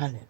할렐루야.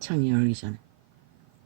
창이 열기 전에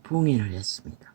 봉인을 했습니다.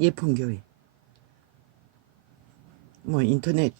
예쁜 교회, 인터넷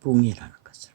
봉인이라는 것을.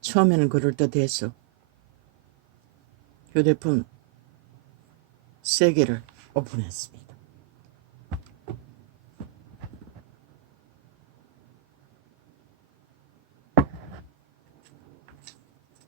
처음에는 그럴듯해서 휴대폰 3개를 오픈했습니다.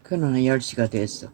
그러나 10시가 됐어.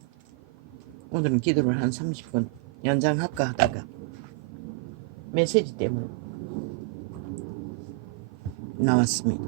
오늘은 기도를 한 30분 연장할까 하다가 메시지 때문에 나왔습니다.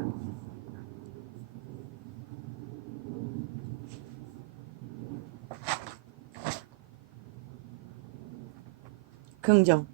긍정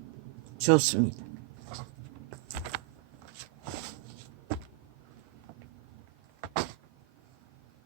좋습니다.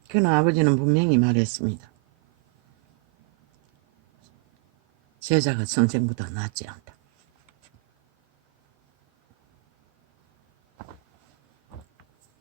그러나 아버지는 분명히 말했습니다. 제자가 선생보다 낫지 않다.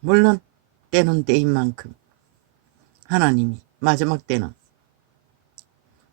물론 때는 때인 만큼 하나님이 마지막 때는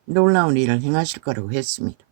놀라운 일을 행하실 거라고 했습니다.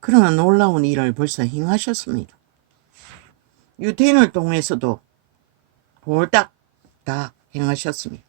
그러나 놀라운 일을 벌써 행하셨습니다. 유대인을 통해서도 볼딱 다 행하셨습니다.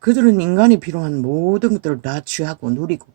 그들은 인간이 필요한 모든 것들을 다 취하고 누리고,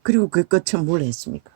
그리고 그 끝은 뭘 했습니까?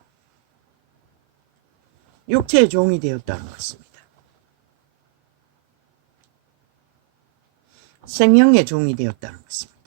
육체의 종이 되었다는 것입니다. 생명의 종이 되었다는 것입니다.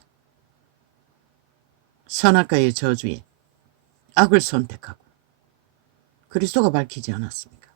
선악과의 저주에 악을 선택하고 그리스도가 밝히지 않았습니까?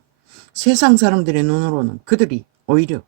세상 사람들의 눈으로는 그들이 오히려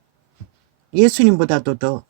예수님보다도 더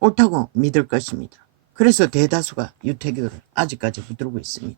옳다고 믿을 것입니다. 그래서 대다수가 유태교를 아직까지 붙들고 있습니다.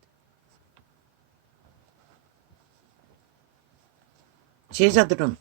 제자들은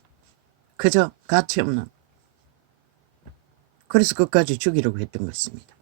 그저 가치 없는, 그래서 끝까지 죽이려고 했던 것입니다.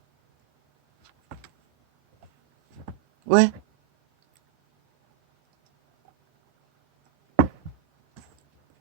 왜?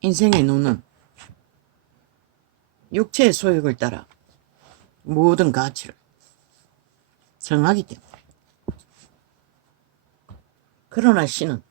인생의 눈은 육체의 소욕을 따라 모든 가치를 정하기 때문에. 그러나 신은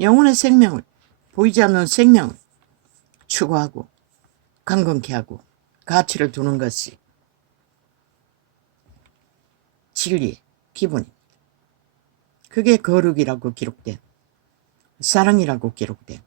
영혼의 생명을, 보이지 않는 생명을 추구하고 강건케 하고 가치를 두는 것이 진리의 기본입니다. 그게 거룩이라고 기록된, 사랑이라고 기록된,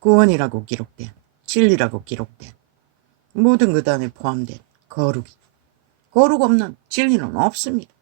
구원이라고 기록된, 진리라고 기록된 모든 것 안에 포함된 거룩이. 거룩 없는 진리는 없습니다.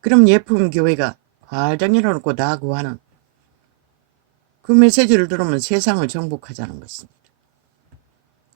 그럼 예쁜 교회가 활짝 열어놓고 다 구하는 그 메시지를 들으면 세상을 정복하자는 것입니다.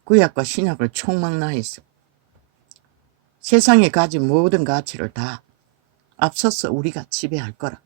구약과 신약을 총망라해서 세상에 가진 모든 가치를 다 앞서서 우리가 지배할 거라.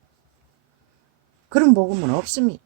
그런 복음은 없습니다.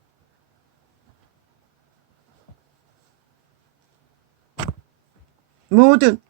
모든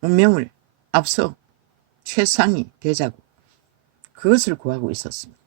운명을 앞서 최상이 되자고 그것을 구하고 있었습니다.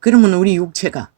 그러면 우리 육체가,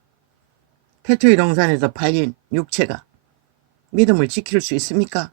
태초의 동산에서 팔린 육체가 믿음을 지킬 수 있습니까?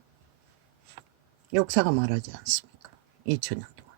역사가 말하지 않습니까? 2000년 동안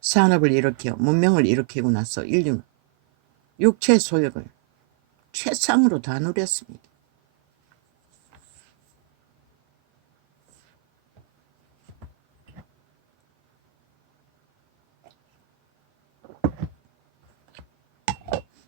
산업을 일으켜 문명을 일으키고 나서 인류는 육체 소욕을 최상으로 다 누렸습니다.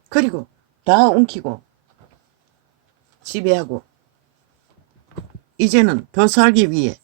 그리고 다 옮기고 지배하고 이제는 더 살기 위해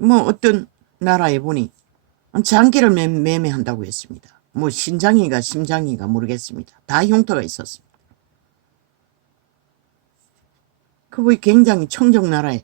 어떤 나라에 보니 장기를 매매한다고 했습니다. 신장이가 심장이가 모르겠습니다. 다 흉터가 있었습니다. 그거 굉장히 청정 나라에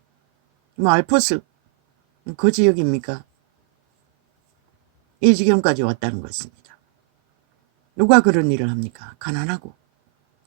알프스 그 지역입니까? 이 지경까지 왔다는 것입니다. 누가 그런 일을 합니까? 가난하고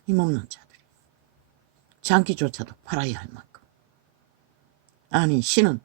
힘없는 자들이. 장기조차도 팔아야 할 만큼. 아니, 신은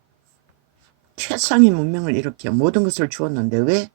최상의 문명을 일으켜 모든 것을 주었는데 왜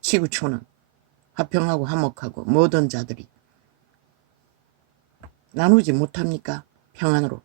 지구촌은 화평하고 화목하고 모든 자들이 나누지 못합니까? 평안으로.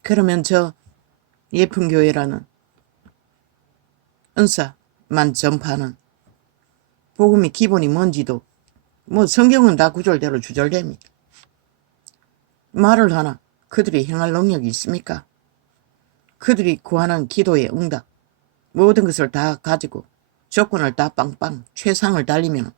그러면 저 예쁜 교회라는 은사만 전파하는 복음의 기본이 뭔지도 뭐 성경은 다 구절대로 주절됩니다. 말을 하나 그들이 행할 능력이 있습니까? 그들이 구하는 기도의 응답 모든 것을 다 가지고 조건을 다 빵빵 최상을 달리면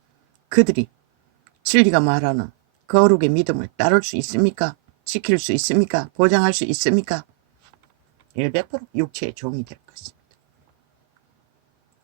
그들이 진리가 말하는 거룩의 믿음을 따를 수 있습니까? 지킬 수 있습니까? 보장할 수 있습니까? 100% 육체의 종이 될 것입니다.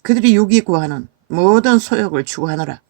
그들이 육이 구하는 모든 소욕을 추구하느라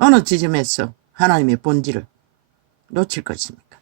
어느 지점에서 하나님의 본질을 놓칠 것입니까?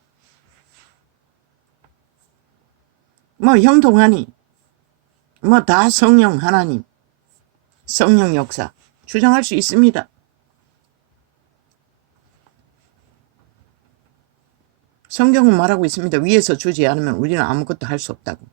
뭐 형통하니 뭐 다 성령 하나님 성령 역사 주장할 수 있습니다. 성경은 말하고 있습니다. 위에서 주지 않으면 우리는 아무것도 할 수 없다고.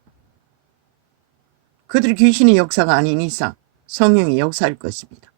그들이 귀신의 역사가 아닌 이상 성령의 역사일 것입니다.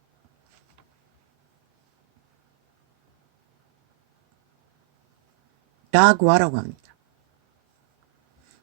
다 구하라고 합니다.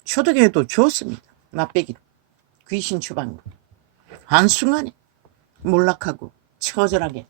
초대교회도 좋습니다. 맛배기로 귀신 추방으로 한순간에 몰락하고 처절하게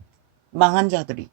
망한 자들이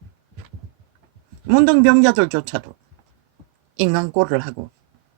문둥병자들조차도 인간꼴을 하고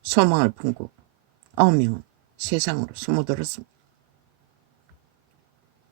소망을 품고 9명은 세상으로 숨어들었습니다.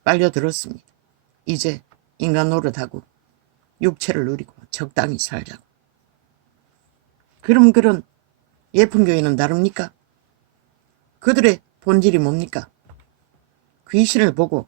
빨려들었습니다. 이제 인간 노릇하고 육체를 누리고 적당히 살자고. 그럼 그런 예쁜 교회는 다릅니까? 그들의 본질이 뭡니까? 귀신을 보고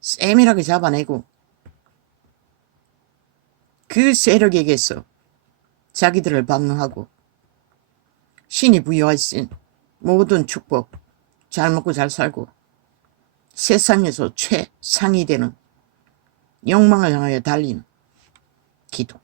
세밀하게 잡아내고 그 세력에게서 자기들을 방어하고 신이 부여하신 모든 축복 잘 먹고 잘 살고 세상에서 최상이 되는 욕망을 향하여 달리는 기도.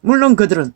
물론 그들은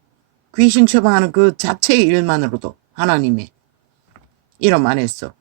귀신 처방하는 그 자체의 일만으로도 하나님의 이름 안에서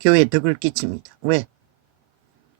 교회에 덕을 끼칩니다. 왜?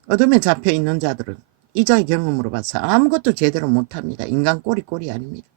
어둠에 잡혀있는 자들은 이자의 경험으로 봐서 아무것도 제대로 못합니다. 인간 꼴이 아닙니다.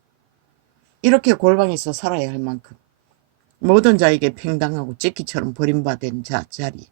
이렇게 골방에서 살아야 할 만큼 모든 자에게 평당하고 찌끼처럼 버림받은 자리에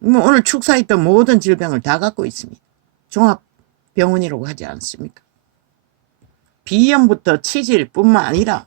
뭐 오늘 축사했던 모든 질병을 다 갖고 있습니다. 종합병원이라고 하지 않습니까? 비염부터 치질뿐만 아니라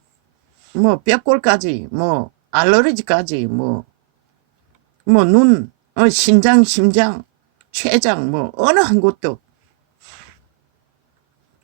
뭐 뼈골까지 뭐 알러지까지 뭐 눈, 신장, 심장, 췌장 뭐 어느 한 곳도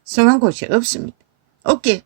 성한 곳이 없습니다. 어깨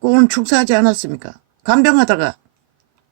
오늘 축사하지 않았습니까? 간병하다가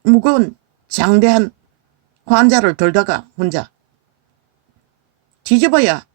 무거운 장대한 환자를 들다가 혼자 뒤집어야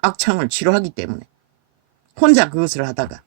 악창을 치료하기 때문에 혼자 그것을 하다가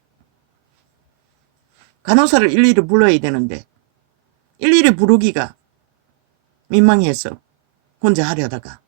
간호사를 일일이 불러야 되는데 일일이 부르기가 민망해서 혼자 하려다가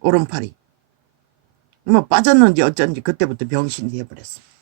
오른팔이 뭐 빠졌는지 어쩐지 그때부터 병신이 되어버렸습니다.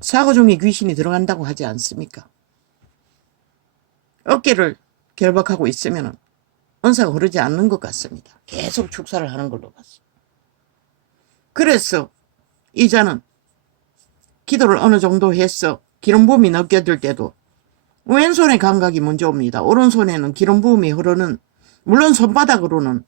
사고 중에 귀신이 들어간다고 하지 않습니까? 어깨를 결박하고 있으면 은사가 흐르지 않는 것 같습니다. 계속 축사를 하는 걸로 봤습니다. 그래서 이자는 기도를 어느 정도 해서 기름 부음이 느껴질 때도 왼손의 감각이 먼저 옵니다. 오른손에는 기름 부음이 흐르는 물론 손바닥으로는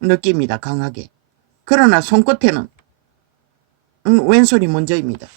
느낍니다. 강하게. 그러나 손끝에는 왼손이 먼저입니다.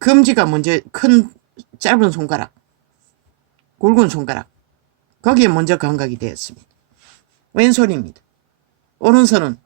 검지가 먼저 큰 짧은 손가락 굵은 손가락 거기에 먼저 감각이 되었습니다. 왼손입니다. 오른손은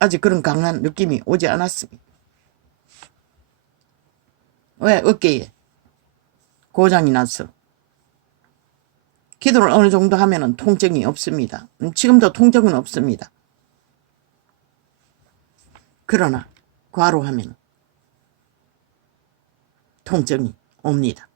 아직 그런 강한 느낌이 오지 않았습니다. 왜? 어깨에 고장이 나서 기도를 어느 정도 하면 통증이 없습니다. 지금도 통증은 없습니다. 그러나 과로하면 통증이 옵니다.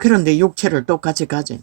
그런데 육체를 똑같이 가진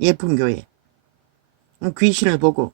예쁜 교회, 귀신을 보고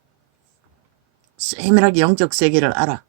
세밀하게 영적 세계를 알아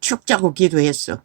축자고 기도했어.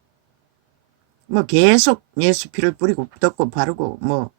뭐 계속 예수 피를 뿌리고 덮고 바르고 뭐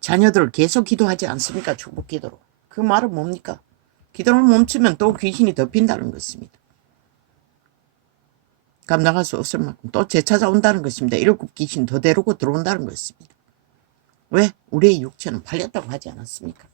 자녀들을 계속 기도하지 않습니까? 축복 기도로. 그 말은 뭡니까? 기도를 멈추면 또 귀신이 덮인다는 것입니다. 감당할 수 없을 만큼 또 재찾아온다는 것입니다. 7 귀신 더 데리고 들어온다는 것입니다. 왜? 우리의 육체는 팔렸다고 하지 않았습니까?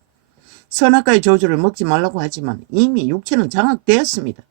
선악과의 저주를 먹지 말라고 하지만 이미 육체는 장악되었습니다.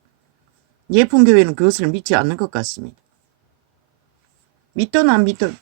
예쁜 교회는 그것을 믿지 않는 것 같습니다. 믿든 안 믿든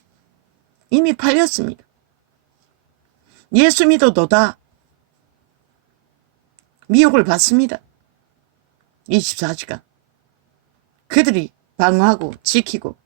이미 팔렸습니다. 예수 믿어도 다 미혹을 받습니다. 24시간. 그들이 방어하고 지키고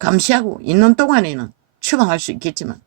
감시하고 있는 동안에는 추방할 수 있겠지만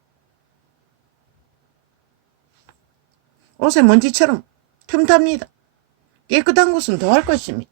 옷에 먼지처럼 틈탑니다. 깨끗한 곳은 더 할 것입니다.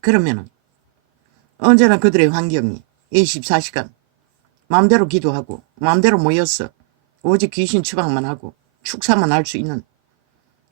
그러면은 언제나 그들의 환경이 24시간 마음대로 기도하고 마음대로 모여서 오직 귀신 추방만 하고 축사만 할 수 있는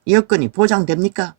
여건이 보장됩니까?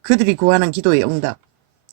그들이 구하는 기도의 응답,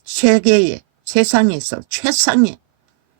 세계의 세상에서 최상의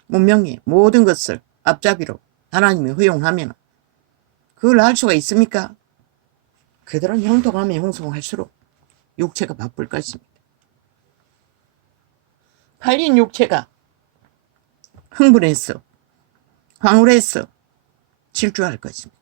문명의 모든 것을 앞잡이로 하나님이 허용하면 그걸 알 수가 있습니까? 그들은 형통하면 형통할수록 육체가 바쁠 것입니다. 팔린 육체가 흥분했어, 황홀했어, 질주할 것입니다.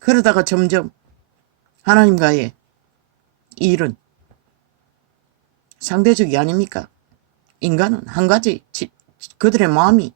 그러다가 점점 하나님과의 일은 상대적이 아닙니까? 인간은 한 가지 그들의 마음이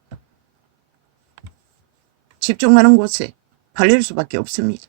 집중하는 곳에 팔릴 수밖에 없습니다.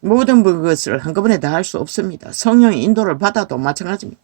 모든 것을 한꺼번에 다 할 수 없습니다. 성령의 인도를 받아도 마찬가지입니다.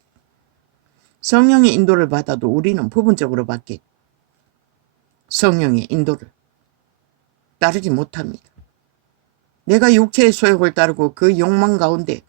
성령의 인도를 받아도 우리는 부분적으로밖에 성령의 인도를 따르지 못합니다. 내가 육체의 소욕을 따르고 그 욕망 가운데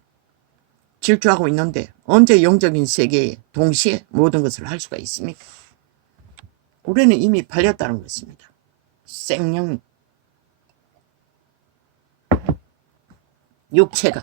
질주하고 있는데 언제 영적인 세계에 동시에 모든 것을 할 수가 있습니까? 우리는 이미 팔렸다는 것입니다. 생명이, 육체가.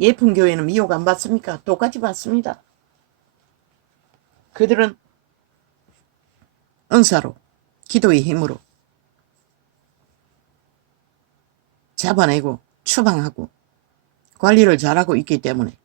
예쁜 교회는 미혹 안 받습니까? 똑같이 받습니다. 그들은 은사로, 기도의 힘으로 잡아내고 추방하고 관리를 잘하고 있기 때문에,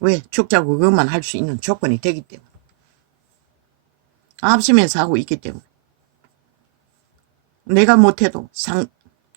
왜? 축자고 그것만 할 수 있는 조건이 되기 때문에, 앞심에서 하고 있기 때문에 내가 못해도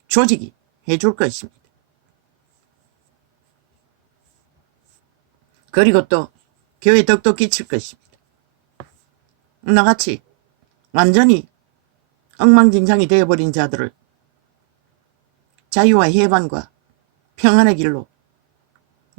조직이 해줄 것입니다. 그리고 또 교회 덕도 끼칠 것입니다. 나같이 완전히 엉망진창이 되어버린 자들을 자유와 해방과 평안의 길로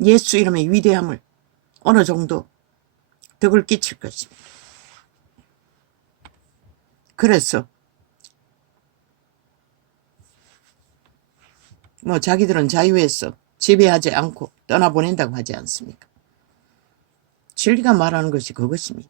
예수 이름의 위대함을 어느 정도 덕을 끼칠 것입니다. 그래서 뭐 자기들은 자유에서 지배하지 않고 떠나보낸다고 하지 않습니까? 진리가 말하는 것이 그것입니다.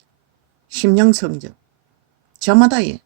심령성전, 저마다의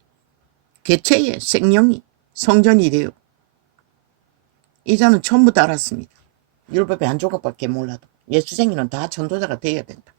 개체의 생명이 성전이 되어 이자는 전부 다 알았습니다. 율법의 한 조각밖에 몰라도 예수쟁이는 다 전도자가 되어야 된다.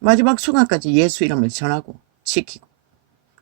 마지막 순간까지 예수 이름을 전하고 지키고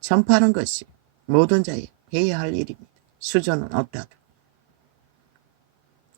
전파하는 것이 모든 자의 해야 할 일입니다. 수저는 없다도.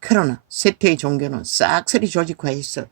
그러나 세태의 종교는 싹쓸이 조직화해서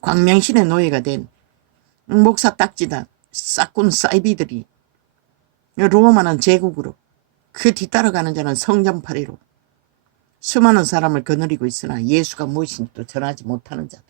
광명신의 노예가 된 목사 딱지단 싹군 사이비들이 로마는 제국으로 그 뒤따라가는 자는 성전팔이로 수많은 사람을 거느리고 있으나 예수가 무엇인지도 전하지 못하는 자들,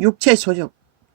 육체 소적,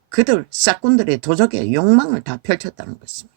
그들 싹군들의 도적의 욕망을 다 펼쳤다는 것입니다.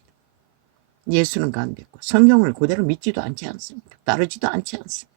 예수는 가운데있고 성경을 그대로 믿지도 않지 않습니다. 따르지도 않지 않습니다.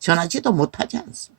전하지도 못하지 않습니다.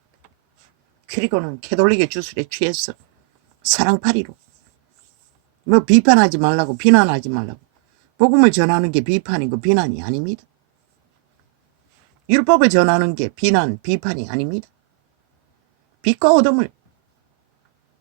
그리고는 캐톨릭의 주술에 취해서 사랑팔이로 뭐 비판하지 말라고, 비난하지 말라고. 복음을 전하는 게 비판이고 비난이 아닙니다. 율법을 전하는 게 비난, 비판이 아닙니다. 빛과 어둠을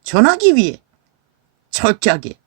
전하기 위해 철저하게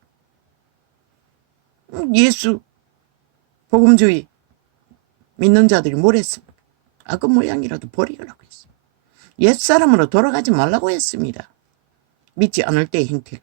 예수 복음주의 믿는 자들이 뭘 했습니까? 악의 모양이라도 버리라고 했습니다. 옛사람으로 돌아가지 말라고 했습니다. 믿지 않을 때의 행태를.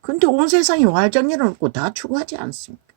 근데 온 세상이 활짝 열어놓고 다 추구하지 않습니까?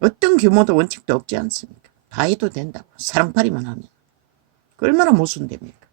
어떤 규모도 원칙도 없지 않습니까? 다 해도 된다고. 사랑팔이만 하면. 그 얼마나 모순됩니까?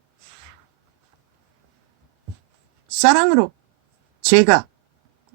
사랑으로 죄가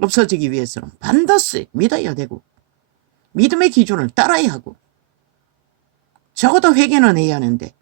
없어지기 위해서는 반드시 믿어야 되고 믿음의 기준을 따라야 하고 적어도 회개는 해야 하는데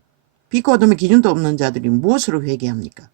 빛과 어둠의 기준도 없는 자들이 무엇으로 회개합니까?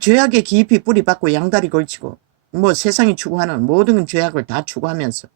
죄악에 깊이 뿌리 박고 양다리 걸치고 뭐 세상이 추구하는 모든 죄악을 다 추구하면서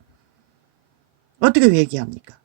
어떻게 회개합니까?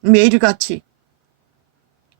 매일같이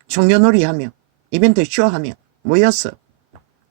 종교놀이하며 이벤트 쇼하며 모여서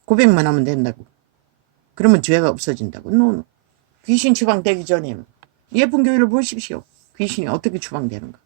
고백만 하면 된다고. 그러면 죄가 없어진다고. 노. 귀신 추방되기 전에 예쁜 교회를 보십시오. 귀신이 어떻게 추방되는가.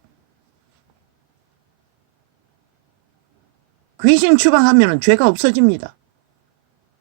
귀신 추방하면 죄가 없어집니다.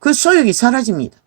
그 소욕이 사라집니다.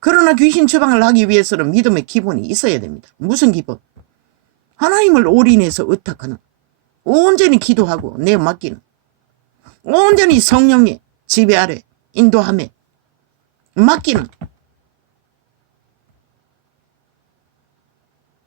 그러나 귀신 추방을 하기 위해서는 믿음의 기본이 있어야 됩니다. 무슨 기본? 하나님을 올인해서 의탁하는, 온전히 기도하고 내 맡기는, 온전히 성령의 지배 아래 인도함에 맡기는.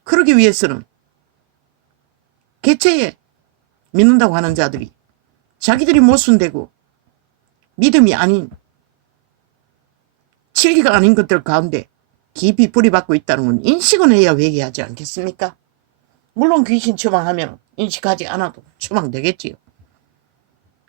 그러기 위해서는 개체에 믿는다고 하는 자들이 자기들이 모순되고 믿음이 아닌 진리가 아닌 것들 가운데 깊이 뿌리박고 있다는 건 인식은 해야 회개하지 않겠습니까? 물론 귀신 추방하면 인식하지 않아도 추방되겠지요.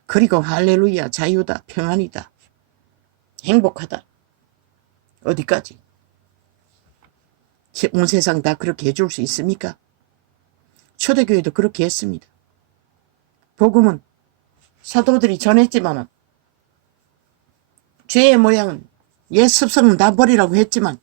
그리고 할렐루야, 자유다, 평안이다, 행복하다. 어디까지? 온 세상 다 그렇게 해줄 수 있습니까? 초대교회도 그렇게 했습니다. 복음은 사도들이 전했지만 죄의 모양은 옛 습성은 다 버리라고 했지만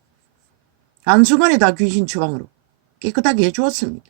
한순간에 다 귀신 추방으로 깨끗하게 해주었습니다.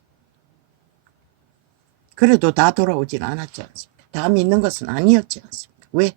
그래도 다 돌아오진 않았지 않습니까? 다 믿는 것은 아니었지 않습니까? 왜?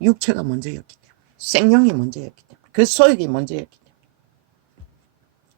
육체가 먼저였기 때문에, 생명이 먼저였기 때문에, 그 소욕이 먼저였기 때문에,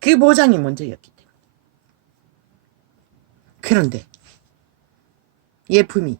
그 보장이 먼저였기 때문에. 그런데 예품이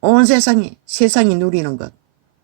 온 세상이 누리는 것,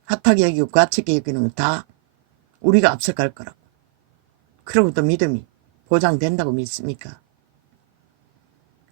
핫하게 여기고 가치게 여기는 것 다 우리가 앞서갈 거라고. 그러고 또 믿음이 보장된다고 믿습니까?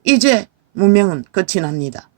이제 문명은 끝이 납니다.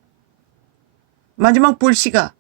마지막 불씨가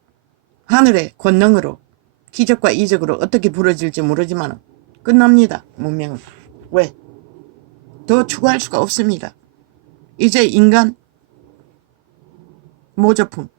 하늘의 권능으로 기적과 이적으로 어떻게 부러질지 모르지만 끝납니다. 문명은. 왜? 더 추구할 수가 없습니다. 이제 인간 모조품,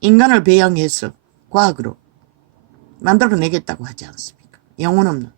인간을 배양해서 과학으로 만들어내겠다고 하지 않습니까? 영혼 없는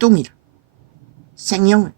뚱이를, 생명을.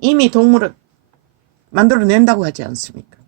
이미 동물은 만들어낸다고 하지 않습니까?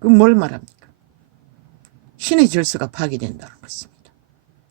그럼 뭘 말합니까? 신의 질서가 파괴된다는 것입니다.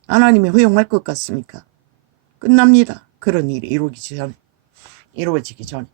하나님이 허용할 것 같습니까? 끝납니다. 그런 일이 이루어지기 전에.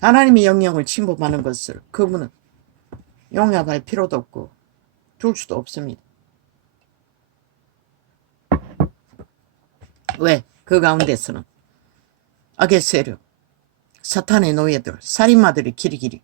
하나님의 영역을 침범하는 것을 그분은 용납할 필요도 없고 둘 수도 없습니다. 왜? 그 가운데서는 악의 세력, 사탄의 노예들, 살인마들이 길이길이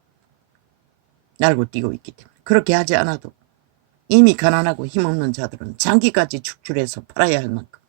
날고 뛰고 있기 때문에. 그렇게 하지 않아도 이미 가난하고 힘없는 자들은 장기까지 축출해서 팔아야 할 만큼,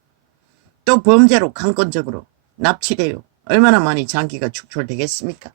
또 범죄로 강권적으로 납치되어 얼마나 많이 장기가 축출되겠습니까?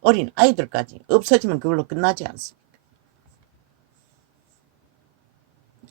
어린 아이들까지 없어지면 그걸로 끝나지 않습니까?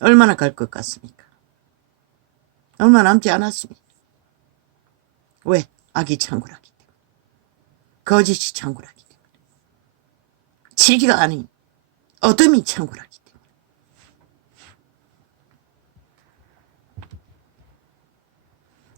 얼마나 갈 것 같습니까? 얼마 남지 않았습니다. 왜? 악이 창궐하기 때문에, 거짓이 창궐하기 때문에, 진리가 아닌 어둠이 창궐하기 때문에.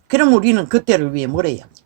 그럼 우리는 그때를 위해 뭘 해야 합니까?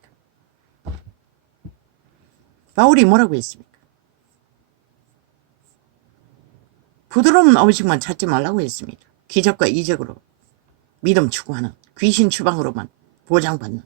바울이 뭐라고 했습니까? 부드러운 음식만 찾지 말라고 했습니다. 기적과 이적으로 믿음 추구하는, 귀신 추방으로만 보장받는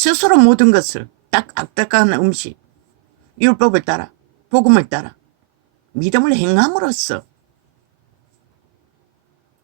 스스로 모든 것을 딱딱한 음식, 율법을 따라, 복음을 따라 믿음을 행함으로써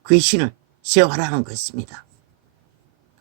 귀신을 제어하라는 것입니다.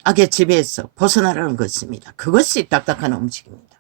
악의 지배에서 벗어나라는 것입니다. 그것이 딱딱한 음식입니다.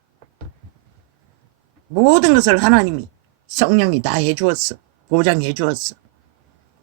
모든 것을 하나님이 성령이 다 해주었어. 보장해 주었어.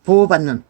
보호받는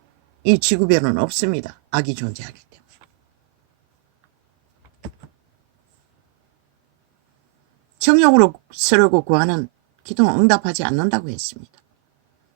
이 지구별은 없습니다. 악이 존재하기 때문에. 정욕으로 쓰려고 구하는 기도는 응답하지 않는다고 했습니다.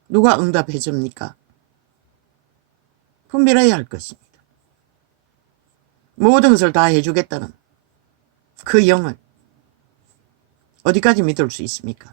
누가 응답해 줍니까? 분별해야 할 것입니다. 모든 것을 다 해주겠다는 그 영을 어디까지 믿을 수 있습니까?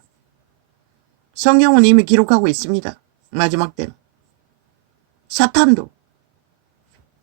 성경은 이미 기록하고 있습니다. 마지막 때는. 사탄도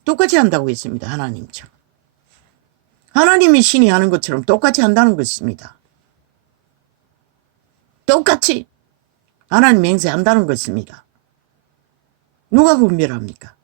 똑같이 한다고 했습니다. 하나님처럼. 하나님이 신이 하는 것처럼 똑같이 한다는 것입니다. 똑같이 하나님 맹세한다는 것입니다. 누가 분별합니까?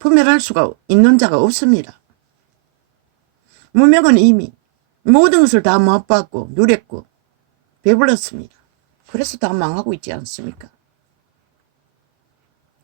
분별할 수가 있는 자가 없습니다. 문명은 이미 모든 것을 다 맛봤고 누렸고 배불렀습니다. 그래서 다 망하고 있지 않습니까?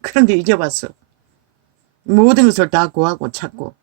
그런데 이제 와서 모든 것을 다 구하고 찾고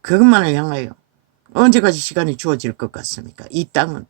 그것만을 향하여 언제까지 시간이 주어질 것 같습니까? 이 땅은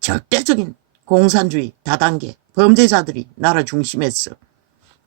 절대적인 공산주의, 다단계, 범죄자들이 나라 중심에서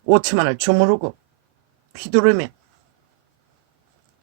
오천만을 주무르고 휘두르며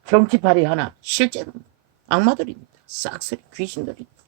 정치팔이 하나 실제로는 악마들입니다. 싹쓸이 귀신들입니다.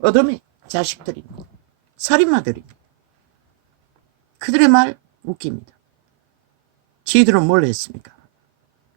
어둠의 자식들입니다. 살인마들입니다. 그들의 말 웃깁니다. 지들은 뭘 했습니까?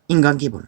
인간 기분을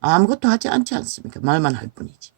아무것도 하지 않지 않습니까? 말만 할 뿐이지.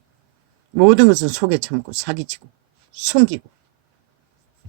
모든 것은 속에 처먹고 사기치고 숨기고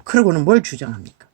그러고는 뭘 주장합니까?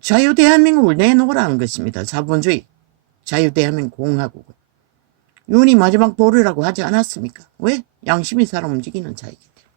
자유대한민국을 내놓으라는 것입니다. 자본주의 자유대한민국 공화국을. 윤이 마지막 보루라고 하지 않았습니까? 왜? 양심이 살아 움직이는 자이기 때문에.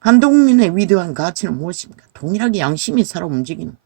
한국민의 위대한 가치는 무엇입니까? 동일하게 양심이 살아 움직이는.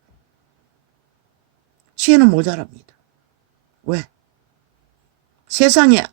지혜는 모자랍니다. 왜? 세상에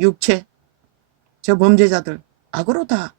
육체, 저 범죄자들 악으로 다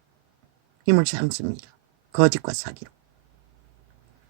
힘을 삼습니다. 거짓과 사기로.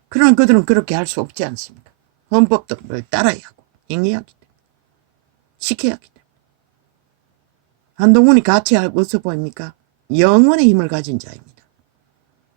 그러나 그들은 그렇게 할 수 없지 않습니까? 헌법도 뭘 따라야 하고 행해야 하기 때문에. 지켜야 하기 때문에. 한동훈이 같이 어디서 보입니까? 영원의 힘을 가진 자입니다.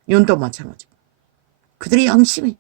윤도 마찬가지고. 그들의 양심이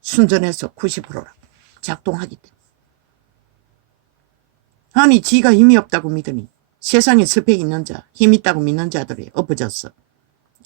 순전해서 90%라 작동하기 때문에. 아니 지가 힘이 없다고 믿으니 세상에 스펙 있는 자, 힘 있다고 믿는 자들이 엎어졌어.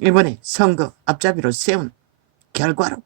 이번에 선거 앞잡이로 세운 결과로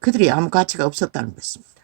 그들이 아무 가치가 없었다는 것입니다.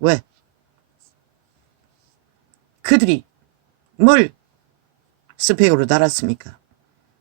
왜? 그들이 뭘 스펙으로 달았습니까?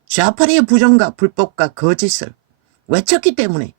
좌파리의 부정과 불법과 거짓을 외쳤기 때문에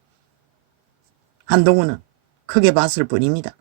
한동훈은 크게 봤을 뿐입니다.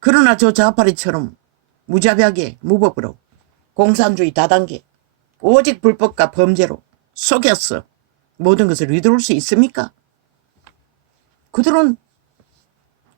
그러나 저 좌파리처럼 무자비하게 무법으로 공산주의 다단계 오직 불법과 범죄로 속였어 모든 것을 휘두를 수 있습니까? 그들은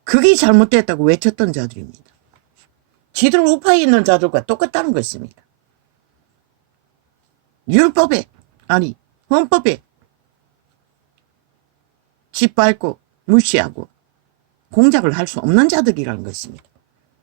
그게 잘못됐다고 외쳤던 자들입니다. 지들 우파에 있는 자들과 똑같다는 것입니다. 율법에 아니 헌법에 짓밟고 무시하고 공작을 할 수 없는 자들이라는 것입니다.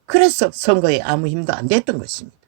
그래서 선거에 아무 힘도 안 됐던 것입니다.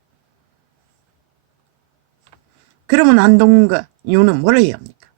그러면 한동훈과 윤은 뭘 해야 합니까?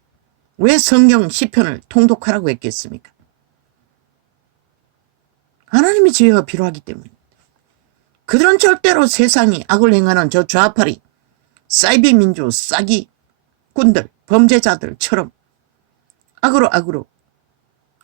왜 성경 시편을 통독하라고 했겠습니까? 하나님의 지혜가 필요하기 때문입니다. 그들은 절대로 세상이 악을 행하는 저 좌파리, 사이비 민주, 싸기꾼들, 범죄자들처럼 악으로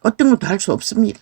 어떤 것도 할 수 없습니다.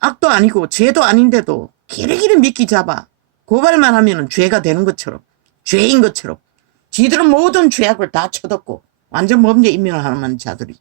악도 아니고 죄도 아닌데도 길이길이 미끼 잡아 고발만 하면 죄가 되는 것처럼 죄인 것처럼 지들은 모든 죄악을 다 쳐덮고 완전 범죄 인멸하는 자들이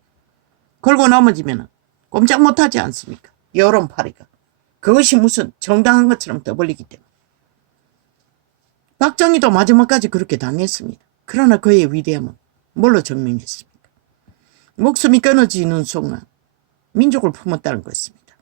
걸고 넘어지면 꼼짝 못하지 않습니까? 여론파리가. 그것이 무슨 정당한 것처럼 떠벌리기 때문에. 박정희도 마지막까지 그렇게 당했습니다. 그러나 그의 위대함은 뭘로 증명했습니까? 목숨이 끊어지는 순간 민족을 품었다는 것입니다.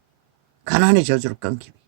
가난의 저주를 끊기 위해.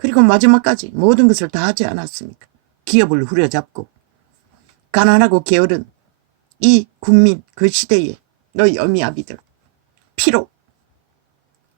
그리고 마지막까지 모든 것을 다 하지 않았습니까? 기업을 후려잡고 가난하고 게으른 이 국민 그 시대에 너희 어미아비들 피로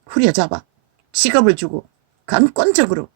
후려잡아 직업을 주고 강권적으로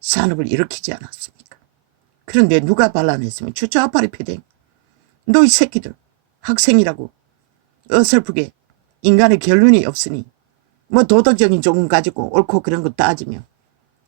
산업을 일으키지 않았습니까? 그런데 누가 반란했으면 주저아파리 패댕 너희 새끼들 학생이라고 어설프게 인간의 결론이 없으니 뭐 도덕적인 조금 가지고 옳고 그런 거 따지며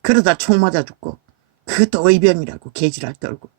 그러다 총 맞아 죽고 그것도 의병이라고 개지랄 떨고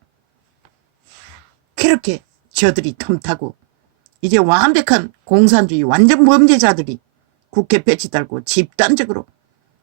그렇게 저들이 틈타고 이제 완벽한 공산주의 완전 범죄자들이 국회 배치 달고 집단적으로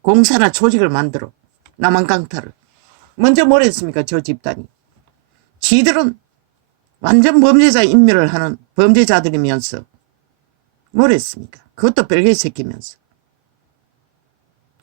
공사나 조직을 만들어 남한 강탈을 먼저 뭘 했습니까? 저 집단이 지들은 완전 범죄자 인멸을 하는 범죄자들이면서 뭘 했습니까? 그것도 별개 새끼면서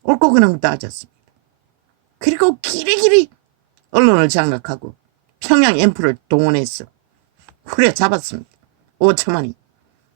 옳고 그런 거 따졌습니다. 그리고 길이길이 언론을 장악하고 평양 앰프를 동원해서 후려잡았습니다. 5천만이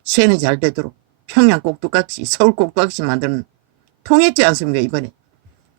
쇠는 잘 되도록 평양 꼭두각시 서울 꼭두각시 만드는 통했지 않습니까? 이번에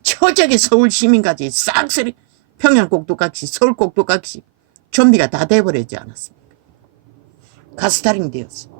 초적의 서울 시민까지 싹쓸이 평양 꼭두각시 서울 꼭두각시 좀비가 다 돼버리지 않았습니까? 가스타링 되었어.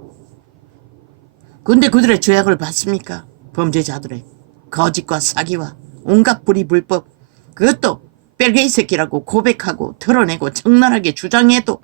근데 그들의 죄악을 봤습니까? 범죄자들의 거짓과 사기와 온갖 불의 불법 그것도 뺄개이 새끼라고 고백하고 드러내고 적나라하게 주장해도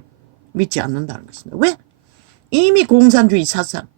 믿지 않는다는 것입니다. 왜? 이미 공산주의 사상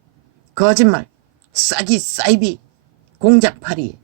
거짓말 싸기 사이비 공작팔이에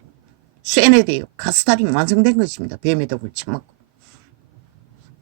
쇠뇌되어 가스타링 완성된 것입니다. 뱀의 독을 처먹고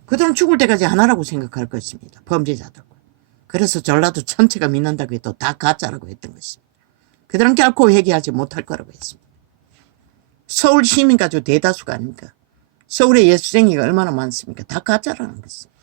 그들은 죽을 때까지 하나라고 생각할 것입니다. 범죄자들과. 그래서 전라도 전체가 믿는다고 해도 다 가짜라고 했던 것입니다. 그들은 결코 회개하지 못할 거라고 했습니다. 서울 시민 가지고 대다수가 아닙니까? 서울에 예수쟁이가 얼마나 많습니까? 다 가짜라는 것입니다.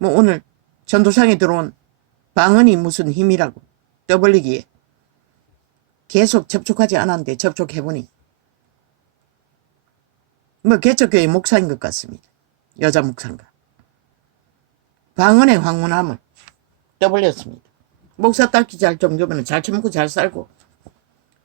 오늘 전도상에 들어온 방언이 무슨 힘이라고 떠벌리기에 계속 접촉하지 않았는데 접촉해보니 개척교회 목사인 것 같습니다. 여자 목사인가. 방언의 황홀함을 떠벌렸습니다. 목사 딸기 잘 정도면 잘 처먹고 잘 살고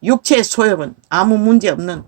육체의 소욕은 아무 문제 없는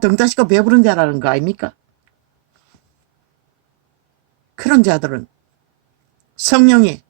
등따시고 배부른 자라는 거 아닙니까? 그런 자들은 성령의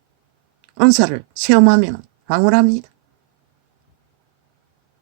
은사를 체험하면 황홀합니다.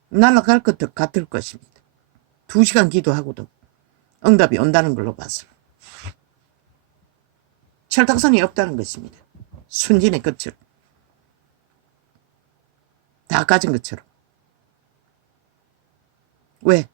날아갈 것 같을 것입니다. 2시간 기도하고도 응답이 온다는 걸로 봐서 철딱선이 없다는 것입니다. 순진의 끝을 다 가진 것처럼. 왜?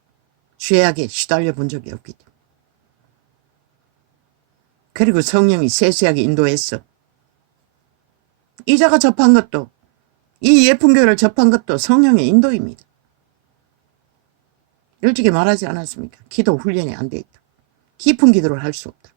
죄악에 시달려 본 적이 없기 때문에. 그리고 성령이 세세하게 인도했어. 이자가 접한 것도 이 예쁜 교회를 접한 것도 성령의 인도입니다. 일찍이 말하지 않았습니까? 기도 훈련이 안 돼 있다. 깊은 기도를 할 수 없다.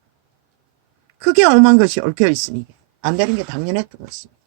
크게 오만 것이 얽혀 있으니 안 되는 게 당연했던 것입니다.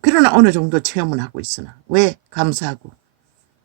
그러나 어느 정도 체험은 하고 있으나 왜 감사하고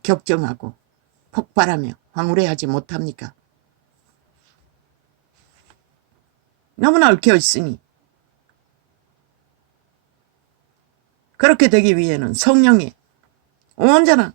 격정하고 폭발하며 황홀해하지 못합니까? 너무나 얽혀 있으니 그렇게 되기 위해는 성령의 온전한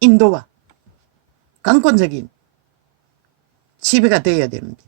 인도와 강권적인 지배가 되어야 되는데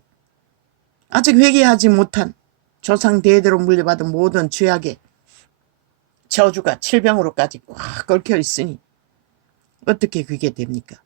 아직 회개하지 못한 조상 대대로 물려받은 모든 죄악의 저주가 칠병으로까지 꽉 얽혀 있으니 어떻게 그게 됩니까?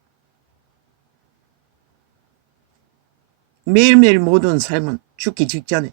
매일매일 모든 삶은 죽기 직전에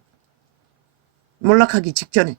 몰락하기 직전에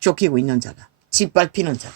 쫓기고 있는 자가 짓밟히는 자가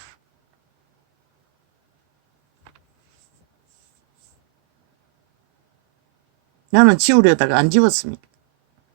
나는 지우려다가 안 지웠습니다.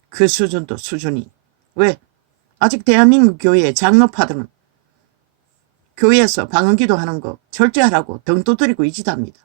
그 수준도 수준이. 왜? 아직 대한민국 교회의 장로파들은 교회에서 방언기도 하는 거 절제하라고 등 두드리고 이짓합니다.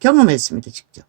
경험했습니다. 직접.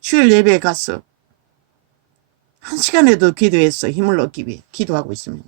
주일 예배에 가서 1시간에도 기도해서 힘을 얻기 위해 기도하고 있으면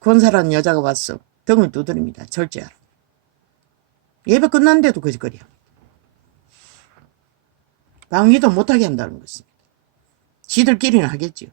권사라는 여자가 와서 등을 두드립니다. 절제하라. 예배 끝났는데도 거짓거리야. 방언기도 못하게 한다는 것입니다. 지들끼리는 하겠지요.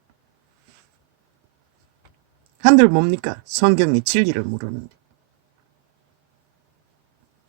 한들 뭡니까? 성경의 진리를 모르는데.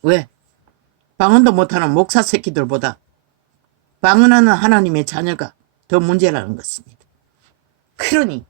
왜? 방언도 못하는 목사 새끼들보다 방언하는 하나님의 자녀가 더 문제라는 것입니다. 그러니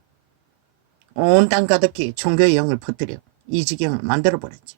온 땅 가득히 종교의 영을 퍼뜨려 이 지경을 만들어버렸지.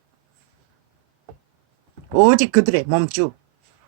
오직 그들의 몸주,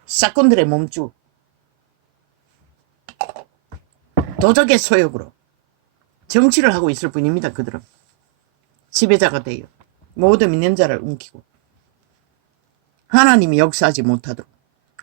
사건들의 몸주, 도적의 소욕으로 정치를 하고 있을 뿐입니다. 그들은 지배자가 되어 모든 믿는 자를 움키고 하나님이 역사하지 못하도록,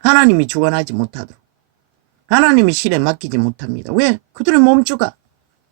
하나님이 주관하지 못하도록, 하나님이 신에 맡기지 못합니다. 왜? 그들의 몸주가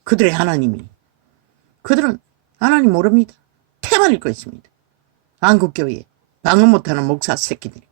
그들의 하나님이. 그들은 하나님 모릅니다. 태만일 것입니다. 한국교회에 방언 못하는 목사 새끼들이.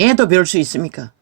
얘도 배울 수 있습니까?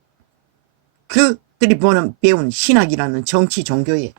그들이 배운 신학이라는 정치 종교에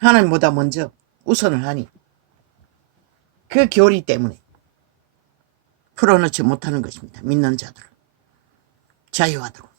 하나님보다 먼저 우선을 하니 그 교리 때문에 풀어놓지 못하는 것입니다. 믿는 자들을 자유하도록,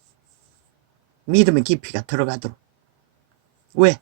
믿음의 깊이가 들어가도록. 왜?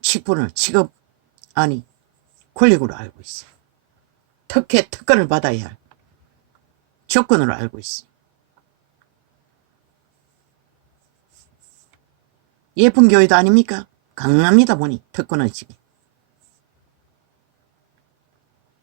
직분을 직업 아니 권력으로 알고 있어요. 특권을 받아야 할 조건으로 알고 있어요. 예쁜 교회도 아닙니까? 강합니다 보니 특권의식이.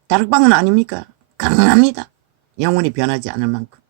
다락방은 아닙니까? 강합니다. 영원히 변하지 않을 만큼.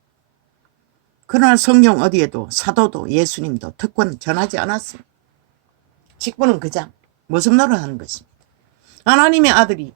그러나 성경 어디에도 사도도 예수님도 특권 전하지 않았어요. 직분은 그냥 모습 노릇하는 것입니다. 하나님의 아들이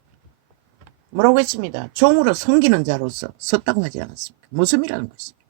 뭐라고 했습니다. 종으로 섬기는 자로서 섰다고 하지 않았습니까? 모습이라는 것입니다.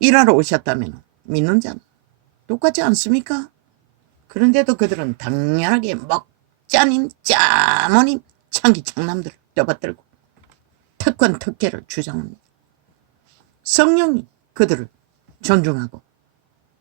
일하러 오셨다면 믿는 자는 똑같지 않습니까? 그런데도 그들은 당연하게 먹자님, 짜모님, 창기 창남들을 떠받들고 특권 특혜를 주장합니다. 성령이 그들을 존중하고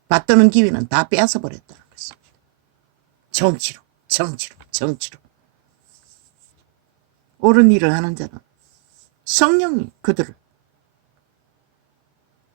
받드는 기회는 다 빼앗아 버렸다는 것입니다. 정치로. 옳은 일을 하는 자는 성령이 그들을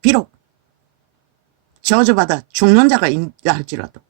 비록 저주받아 죽는 자가 있다 할지라도.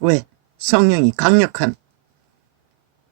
왜? 성령이 강력한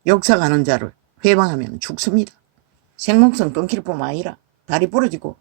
역사가 하는 자를 회방하면 죽습니다. 생목성 끊길 뿐만 아니라 다리 부러지고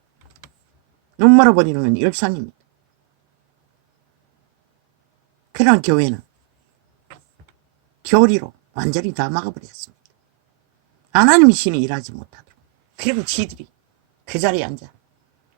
눈 멀어버리는 건 일상입니다. 그런 교회는 교리로 완전히 다 막아버렸습니다. 하나님의 신이 일하지 못하도록. 그리고 지들이 그 자리에 앉아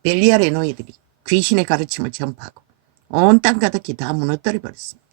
벨리알의 노예들이 귀신의 가르침을 전파하고 온 땅 가득히 다 무너뜨려 버렸습니다.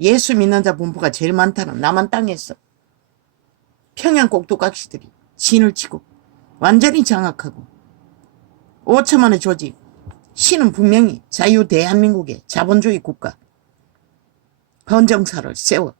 예수 믿는 자 분포가 제일 많다는 남한 땅에서 평양 꼭두각시들이 신을 치고 완전히 장악하고 5천만의 조직, 신은 분명히 자유 대한민국의 자본주의 국가 헌정사를 세워